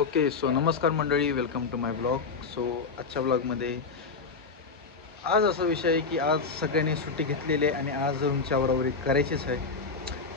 Okay so नमस्कार मंडळी, welcome to my blog. So आजच्या ब्लॉगमध्ये आज असा विषय आहे की आज सगळ्यांनी सुट्टी घेतलेली आहे आणि आज रूमच्या बरोबरी करायचीच आहे.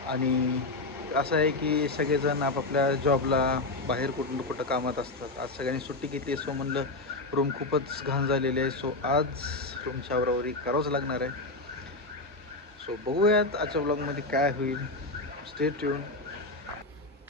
आणि असं आहे की सगळेजण आपापल्या जॉबला बाहेर कुठं कामात असतात. आज सगळ्यांनी सुट्टी घेतली आहे, सो म्हणलं रूम खूपच घाण झालेली आहे, सो आज रूमच्या बरोबरी करावंच लागणार आहे. सो बघूयात आजच्या ब्लॉगमध्ये काय होईल. Stay tune.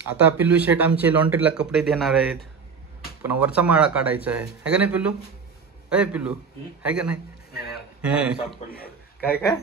आता पिल्लू शेट आमचे लॉन्ड्रीला कपडे देणार आहेत, पुन्हा वरचा माळा काढायचा आहे का नाही पिल्लू? अय पिल्लू आहे का नाही? काय काय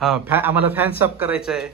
हा आम्हाला फॅन साफ करायचा आहे.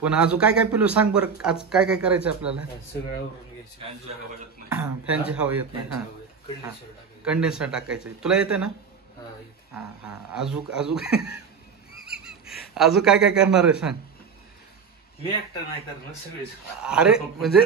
पुन्हा अजून काय काय पिल्लू सांग बरं, आज काय काय करायचं आपल्याला? फॅनची हवा येत नाही. हा कंडेन्सर टाकायचंय. तुला येते ना? हा हा अजून अजून अजून काय काय करणार आहे सांग. मी एकटा नाही करणार, सगळेच. अरे म्हणजे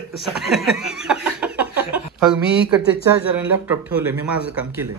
बघ, मी इकडचे चार्जर आणि लॅपटॉप ठेवले, मी माझं काम केलंय.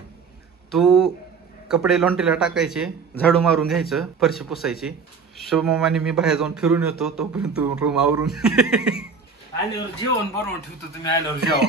तू कपडे लॉन्ड्रीला टाकायचे, झाडू मारून घ्यायचं, फरशी पुसायची. शुभमामाने मी बाहेर जाऊन फिरून येतो, तोपर्यंत तू रूम आवरून आल्यावर जेवण बनवून ठेवतो. तुम्ही आल्यावर जेवा.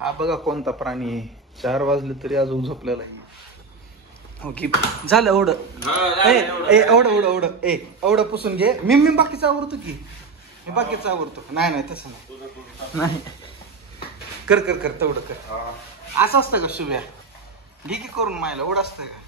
हा बघा कोणता प्राणी आहे. 4 वाजले तरी अजून झोपलेला आहे. ओके झालं एवढं. एवढं पुसून घे. मी बाकीचं आवडतो की, मी बाकीचं आवडतो. नाही तसं नाही. कर तेवढं कर. असं असतं का शुभ्या? घे की करून. मायला एवढं असतं का?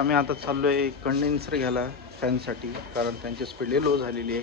आम्ही आता चाललोय कंडेन्सर घ्यायला फॅनसाठी, कारण त्यांची स्पीड लो झालेली आहे.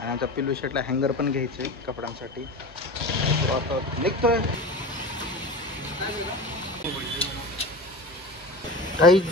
आणि आमच्या पिल्लू शर्टला हँगर पण घ्यायचं आहे कपड्यांसाठी. तो आता निघतोय. काहीच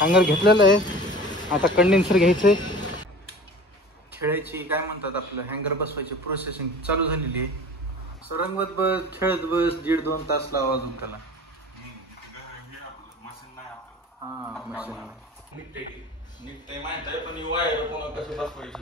हँगर घेतलेलं आहे, आता कंडेन्सर घ्यायचंय. खेळायची काय म्हणतात आपलं, हँगर बसवायची प्रोसेसिंग चालू झालेली आहे. असं रंगवत बस, खेळत बस, 1.5-2 तास लावा अजून त्याला.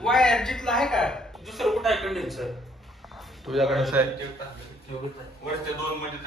वायर जिथलं आहे का? दुसरं कुठं आहे कंडेन्सर? तुझ्याकडे वरच्या 2 मध्ये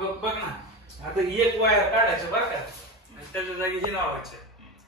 बघ ना. आता एक वायर काढायचं बरं का, त्याच्या जागी हे लावायचं.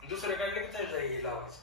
दुसरं काढलं की त्याच्या जागी हे लावायचं.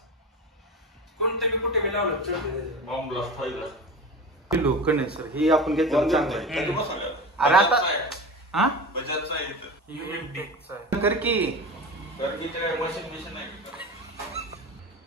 कोणतं मी कुठे मी लावलं बॉम्ब ब्लास्ट व्हायला पिल्लू कंडेन्सर ही आपण घेतलं चांगलं आहे. अरे आता हा बजाजचा आहे. कर की मशीन आहे.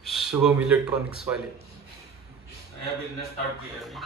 शुभम इलेक्ट्रॉनिक्स वाले बिजनेस स्टार्ट किया.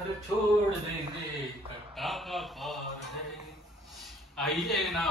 अरे छोड़ देंगे कट्टा का पार है, आइए ना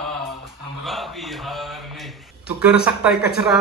हमरा बिहार में. तू कर सकता है कचरा,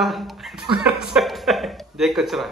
तू कर सकता है. देख कचरा,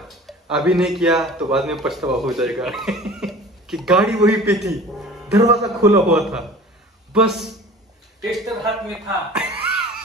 अभी नहीं किया तो बाद में पछतावा हो जाएगा. कि गाड़ी वहीं पे थी, दरवाजा खोला हुआ था, बस टेस्टर हाथ में था,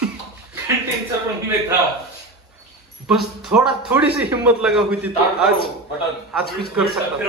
कंडेंसर रूम में था, बस थोड़ी सी हिम्मत लगा हुई थी तो आज कुछ कर सकता था.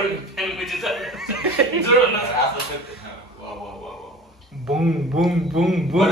Boom boom boom boom.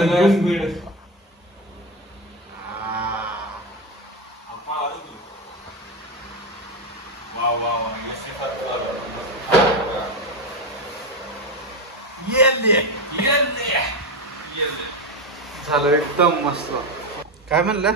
झालं एकदम मस्त. काय म्हणलं?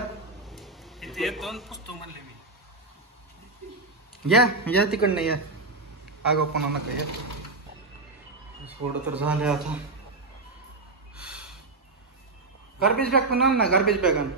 दोन पुस्तक म्हणले मी. या तिकडनं या. आगाऊपणा नका या. थोडं तर झालं आता. गार्बेज बॅग पण आण ना, गार्बेज बॅग आण.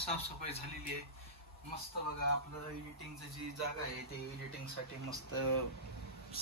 साफसफाई झालेली आहे मस्त. बघा आपलं एडिटिंगचं जी जागा आहे ते एडिटिंगसाठी मस्त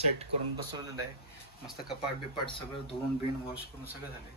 सेट करून बसवलेलं आहे. मस्त कपाट बिपाट सगळं धुवून बिन वॉश करून सगळं झालंय.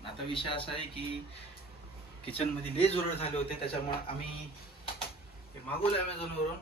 पण आता विषय असा आहे की किचनमध्ये लय झुरळ झाले होते, त्याच्यामुळे आम्ही हे मागवलं अमेझॉनवरून,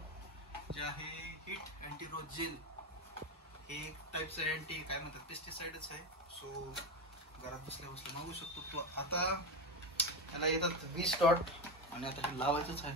जे आहे हीट अँटी रोज जेल. हे एक टाईपचं अँटी काय म्हणतात पेस्टिसाइडच आहे. सो घरात बसल्या बसल्या मागू शकतो तो. आता याला येतात 20 डॉट आणि आता हे लावायचंच आहे.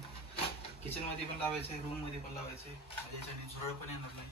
किचनमध्ये पण लावायचं आहे, रूममध्ये पण लावायचं आहे. याच्याने झुरळ पण येणार नाही,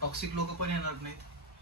टॉक्सिक लोक पण येणार नाहीत.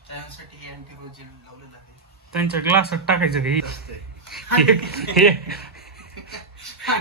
त्यासाठी हे अँटी रोज जेल लावलेलं आहे. त्यांच्या ग्लासात टाकायचं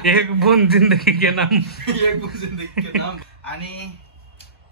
एक बोन जिंदगी के नाम. एक बोन जिंदगी के नाम. आणि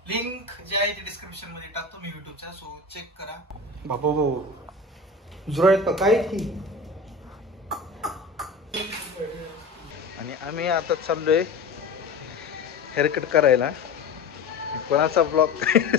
लिंक जे आहे ते डिस्क्रिप्शन मध्ये टाकतो मी युट्यूबच्या. सो चेक करा. बाबा झुरळ आहेत का काय ही. आणि आम्ही आता चाललोय हेअरकट करायला. कोणाचा ब्लॉग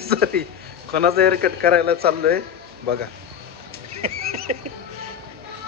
सॉरी कोणाचा हेअरकट करायला चाललोय बघा.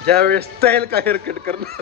ज्यावेळेस स्टाईल का हेअरकट करणार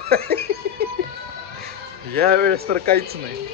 यावेळेस तर काहीच नाही.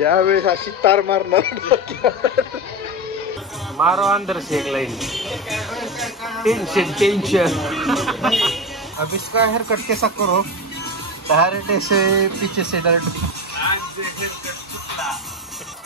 यावेळेस अशी तार मारणार. मारो अंदर से एक लाइन. टेंशन. अब इसका हेयर कट कैसा करो. डायरेक्ट ऐसे पीछे से डायरेक्ट.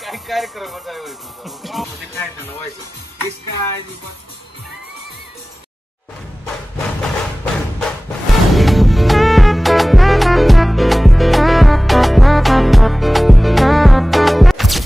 काय कार्यक्रम काय त्याला व्हायचं इसका.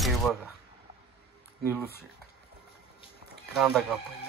हे बघा निलू शेट कांदा कापायला.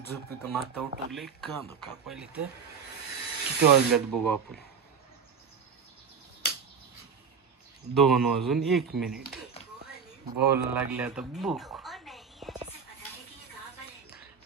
झोपेतून आता उठवले कांदा कापायला. तर किती वाजल्यात बघू आपण. 2:01. बोलायला लागले आता बुक.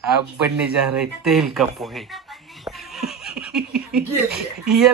अब बनने जा रहे तेल का पोहे. ये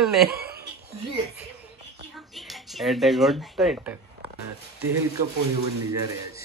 तेल का पोहे बनने जा रहे आज.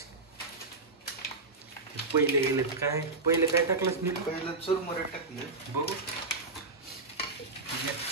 पहिले गेले काय टाकलंच नाही. पहिलं चुरमुरे टाकले बघू.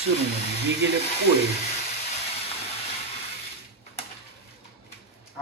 चुरमुरे मी गेले पोहे.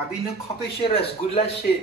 अभी न खोपेशे रसगुल्ला शे.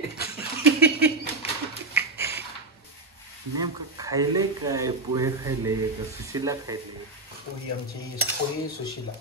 नेमकं खायले काय. पोहे खायले का सुशीला खायले. पोहे आमची पोहे सुशीला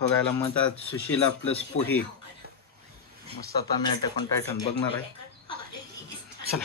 बघायला म्हणतात. सुशीला प्लस पोहे. मस्त आता मी अटॅक ऑन टायटन बघणार आहे. चला.